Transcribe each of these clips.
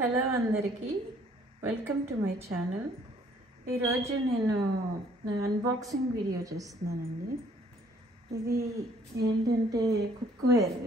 Hello అందరికీ welcome to my channel. ఈరోజు నేను అన్బాక్సింగ్ వీడియో చేస్తున్నానండి. ఇది ఏంటంటే కుక్వేర్,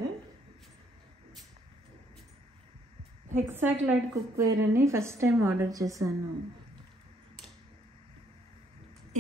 హెక్సాక్లైడ్ కుక్వేర్ అని ఫస్ట్ టైం ఆర్డర్ చేశాను.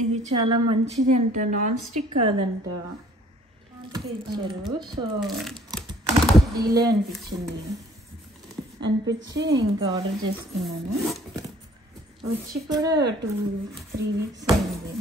ఇది చాలా మంచిది అంట, నాన్ స్టిక్ కాదంట ఇచ్చారు. సో డీలే అనిపించి ఇంకా ఆర్డర్ చేసుకున్నాను. వచ్చి కూడా 2-3 వీక్స్ అయింది.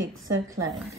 హెక్సాక్లైడ్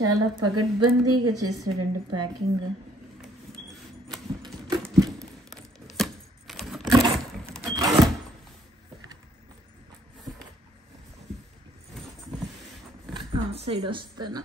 చాలా పగడ్బందీగా చేశాడండి ప్యాకింగ్. సైడ్ వస్తాను,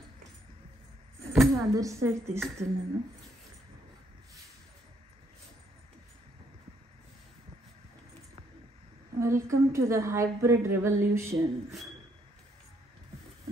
అదర్ సైడ్ తీస్తున్నాను. Welcome to the hybrid revolution.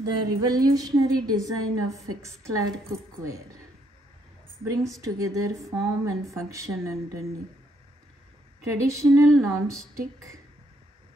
The revolutionary design of Hexclad cookware brings together form and function underneath. Traditional non-stick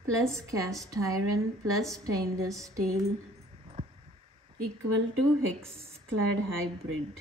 plus cast iron plus stainless steel equal to Hexclad hybrid.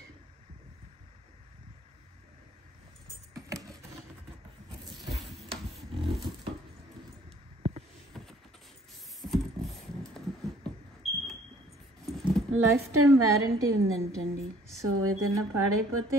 Lifetime warranty ఉందంటండి. So ఏదైనా పాడైపోతే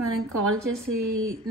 మనం call చేసి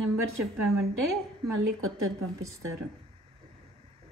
number చెప్పామంటే మళ్ళీ కొత్తది పంపిస్తారు.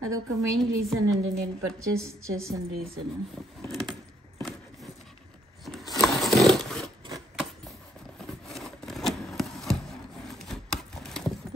అదొక main reason అండి నేను పర్చేస్ చేసిన రీజన్.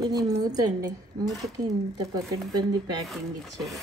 ఇది మూత అండి, మూతకి ఇంత పకడ్బందీ ప్యాకింగ్ ఇచ్చారు.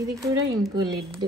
ఇది కూడా ఇంకో లిడ్.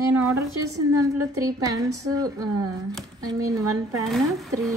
నేను ఆర్డర్ చేసిన దాంట్లో 3 ప్యాన్స్, 1 ప్యాన్ 3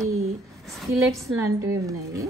స్కిలెట్స్ లాంటివి ఉన్నాయి.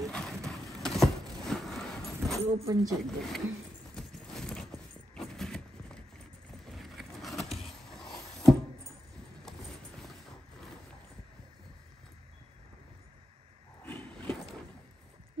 ఓపెన్ చేద్దాం.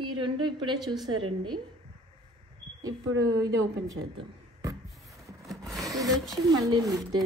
ఈ 2 ఇప్పుడే చూసారండి. ఇప్పుడు ఇది ఓపెన్ చేద్దాం. ఇది వచ్చి మళ్ళీ లిడ్.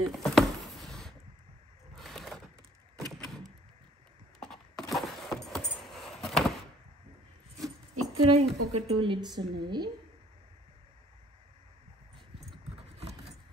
ఇక్కడ ఇంకొక 2 లిడ్స్ ఉన్నాయి.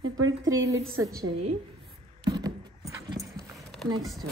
ఇప్పటికి 3 లిడ్స్ వచ్చాయి. నెక్స్ట్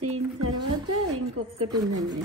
దీని తర్వాత ఇంకొకటి ఉందండి,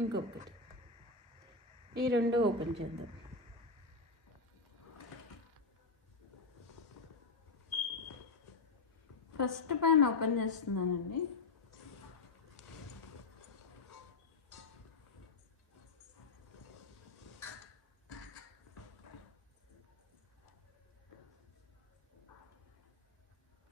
ఇంకొకటి. ఈ 2 ఓపెన్ చేద్దాం. ఫస్ట్ ప్యాన్ ఓపెన్ చేస్తున్నానండి.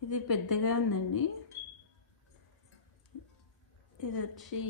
ఇది పెద్దగా ఉందండి. ఇది వచ్చి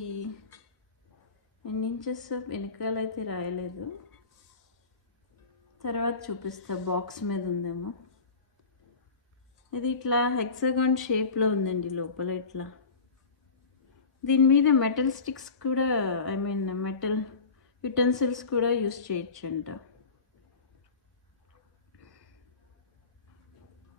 ఎన్ని ఇంచెస్ వెనకాలైతే రాయలేదు, తర్వాత చూపిస్తా. బాక్స్ మీద ఉందేమో. ఇది ఇట్లా హెక్సాగాన్ షేప్లో ఉందండి లోపల ఇట్లా. దీని మీద మెటల్ స్టిక్స్ కూడా, మెటల్ యుటెన్సిల్స్ కూడా యూస్ చేయొచ్చంట.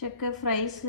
చక్క ఫ్రైస్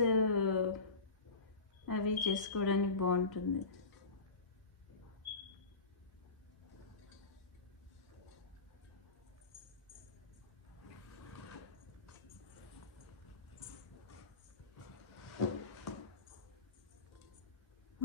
అవి చేసుకోవడానికి బాగుంటుంది.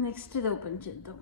నెక్స్ట్ ఇది ఓపెన్ చేద్దాం.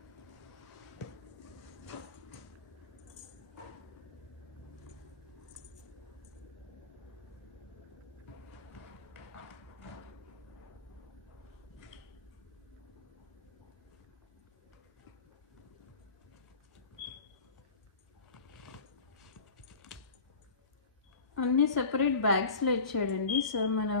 అన్నీ సెపరేట్ బ్యాగ్స్లో ఇచ్చాడండి. సో మనం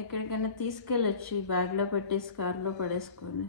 ఎక్కడికైనా తీసుకెళ్ళచ్చు, ఈ బ్యాగ్లో పెట్టేసి కార్లో పడేసుకొని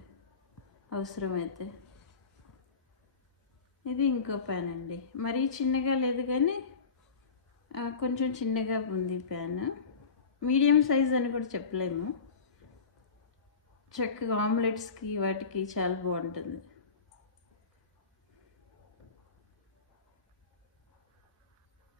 అవసరమైతే. ఇది ఇంకో ప్యాన్ అండి, మరీ చిన్నగా లేదు కానీ కొంచెం చిన్నగా ఉంది ప్యాన్. మీడియం సైజ్ అని కూడా చెప్పలేము. చక్కగా ఆమ్లెట్స్కి వాటికి చాలా బాగుంటుంది.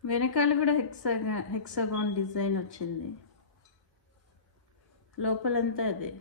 వెనకాల కూడా హెక్సాగాన్ డిజైన్ వచ్చింది, లోపలంతా అదే.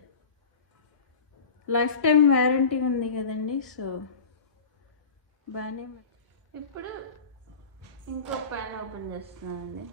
లైఫ్ టైం వారంటీ ఉంది కదండి, సో బాగానే. ఇప్పుడు ఇంకో ప్యాన్ ఓపెన్ చేస్తున్నానండి.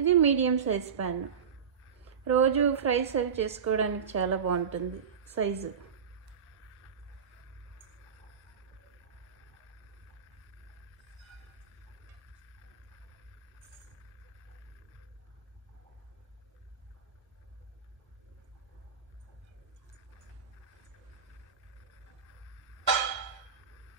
ఇది మీడియం సైజ్ ప్యాన్, రోజు ఫ్రై సర్వ్ చేసుకోవడానికి చాలా బాగుంటుంది సైజు.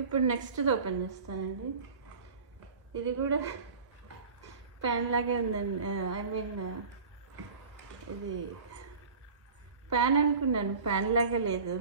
ఇప్పుడు నెక్స్ట్ది ఓపెన్ చేస్తానండి. ఇది కూడా ప్యాన్ లాగే ఉందండి. ఐ మీన్ ఇది ప్యాన్ అనుకున్నాను, ప్యాన్ లాగే లేదు,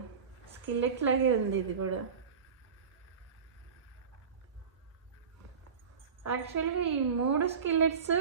స్కిల్లెట్ లాగే ఉంది ఇది కూడా. యాక్చువల్గా ఈ 3 స్కిల్లెట్స్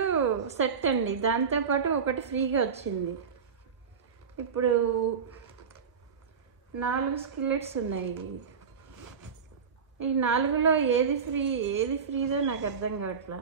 సెట్ అండి, దాంతోపాటు ఒకటి ఫ్రీగా వచ్చింది. ఇప్పుడు 4 స్కిల్లెట్స్ ఉన్నాయి. ఈ 4లో ఏది ఫ్రీదో నాకు అర్థం కావట్లా.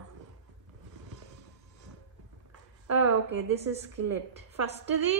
Okay, this is skillet. ఫస్ట్ది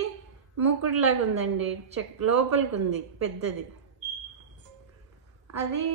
మూకుడులాగా ఉందండి, లోపలికి ఉంది పెద్దది, అది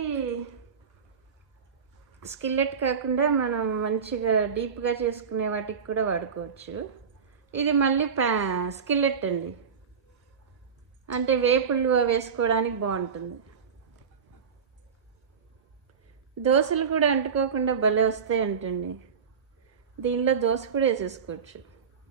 స్కిల్లెట్ కాకుండా మనం మంచిగా డీప్గా చేసుకునే వాటికి కూడా వాడుకోవచ్చు. ఇది మళ్ళీ స్కిల్లెట్ అండి, అంటే వేపుళ్ళు వేసుకోవడానికి బాగుంటుంది. దోశలు కూడా అంటుకోకుండా భలే వస్తాయి అంటండి. దీనిలో దోశ కూడా వేసేసుకోవచ్చు,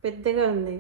పెద్దగా ఉంది.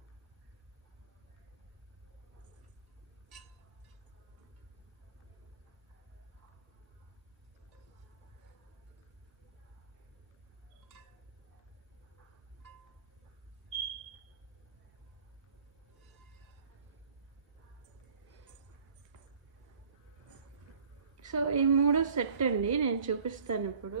సో ఈ 3 సెట్ అండి, నేను చూపిస్తాను. ఇప్పుడు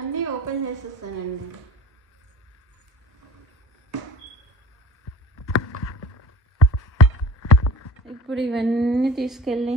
అన్నీ ఓపెన్ చేసేస్తానండి. ఇప్పుడు ఇవన్నీ తీసుకెళ్ళి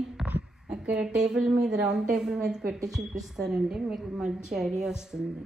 అక్కడ టేబుల్ మీద, రౌండ్ టేబుల్ మీద పెట్టి చూపిస్తానండి, మీకు మంచి ఐడియా వస్తుంది.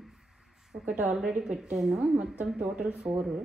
ఒకటి ఆల్రెడీ పెట్టాను, మొత్తం టోటల్ 4.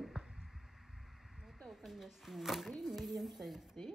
ఓపెన్ చేస్తున్నానండి, మీడియం సైజ్ది.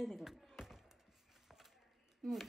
ఇదిగో మూట.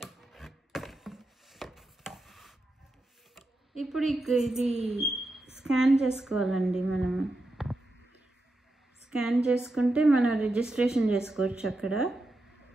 ఇప్పుడు ఇది స్కాన్ చేసుకోవాలండి. మనం స్కాన్ చేసుకుంటే మనం రిజిస్ట్రేషన్ చేసుకోవచ్చు అక్కడ,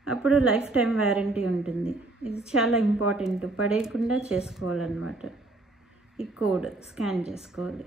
అప్పుడు లైఫ్ టైం వారంటీ ఉంటుంది. ఇది చాలా ఇంపార్టెంట్, పడేయకుండా చేసుకోవాలన్నమాట. ఈ కోడ్ స్కాన్ చేసుకోవాలి.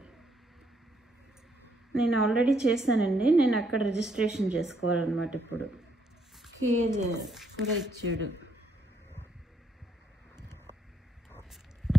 నేను ఆల్రెడీ చేశానండి, నేను అక్కడ రిజిస్ట్రేషన్ చేసుకోవాలన్నమాట. ఇప్పుడు కేర్ కూడా ఇచ్చాడు,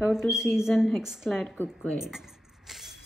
how to season Hexclad cook oil.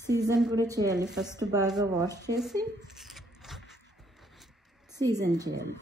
Season కూడా చేయాలి, ఫస్ట్ బాగా వాష్ చేసి సీజన్ చేయాలి.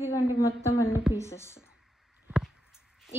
ఇదిగోండి మొత్తం అన్ని పీసెస్.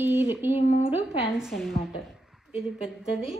ఈ 3 ప్యాన్స్ అన్నమాట. ఇది పెద్దది,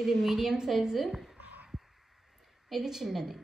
ఇది మీడియం సైజు, ఇది చిన్నది.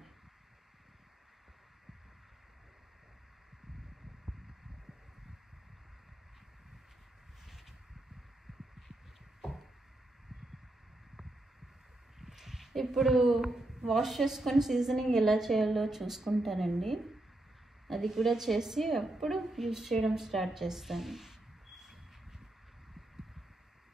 ఇప్పుడు వాష్ చేసుకొని సీజనింగ్ ఎలా చేయాలో చూసుకుంటానండి. అది కూడా చేసి అప్పుడు యూజ్ చేయడం స్టార్ట్ చేస్తాను.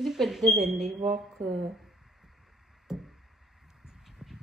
ఇది పెద్దదండి వాక్.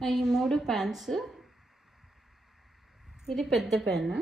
ఈ 3 ప్యాన్స్, ఇది పెద్ద pan.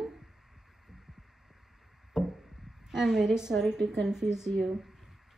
I'm very sorry to confuse you.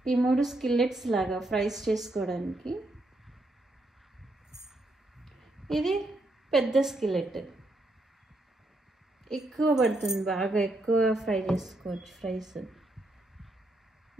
ఈ 3 స్కిల్లెట్స్ లాగా ఫ్రైస్ చేసుకోవడానికి. ఇది పెద్ద స్కిల్లెట్, ఎక్కువ పడుతుంది, బాగా ఎక్కువ ఫ్రై చేసుకోవచ్చు ఫ్రైస్.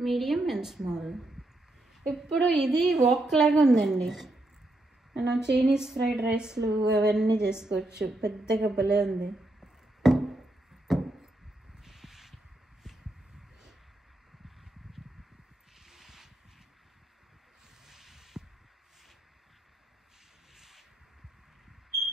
Medium and small. ఇప్పుడు ఇది వాక్ లాగా ఉందండి. మనం చైనీస్ ఫ్రైడ్ రైస్లు అవన్నీ చేసుకోవచ్చు. పెద్దగా భలే ఉంది.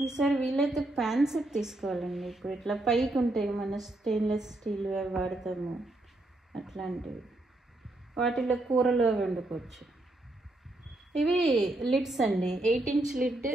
ఈసారి వీలైతే ప్యాన్ సెట్ తీసుకోవాలండి. ఇప్పుడు ఇట్లా పైకి ఉంటాయి, మన స్టెయిన్లెస్ స్టీల్ వాడతాము, అట్లాంటివి. వాటిలో కూరలు అవి వండుకోవచ్చు. ఇవి లిడ్స్ అండి. 8 ఇంచ్ లిడ్,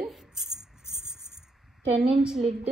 10 ఇంచ్ లిడ్,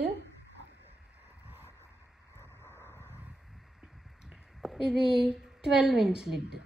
ఇది 12 ఇంచ్ లిడ్.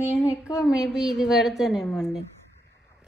నేను ఎక్కువ మేబీ ఇది పెడతానేమో అండి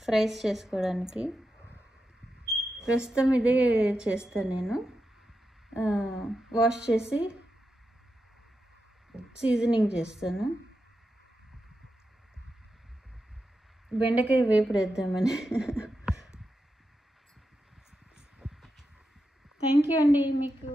ఫ్రైస్ చేసుకోవడానికి. ప్రస్తుతం ఇదే చేస్తాను నేను. వాష్ చేసి సీజనింగ్ చేస్తాను. బెండకాయ వేపుడు వేద్దామని. థ్యాంక్ యూ అండి. మీకు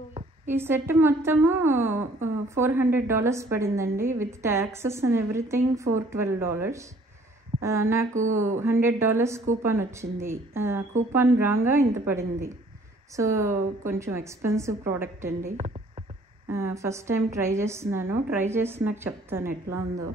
ఈ సెట్ మొత్తము $400 పడిందండి. With taxes and everything $412. నాకు $100 కూపన్ వచ్చింది. కూపన్ రాగా ఇంత పడింది. సో కొంచెం ఎక్స్పెన్సివ్ ప్రోడక్ట్ అండి. ఫస్ట్ టైం ట్రై చేస్తున్నాను. ట్రై చేసి నాకు చెప్తాను ఎట్లా ఉందో.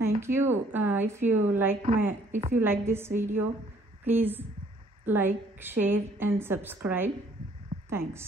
Thank you. If you like this video, please like, share and subscribe. Thanks.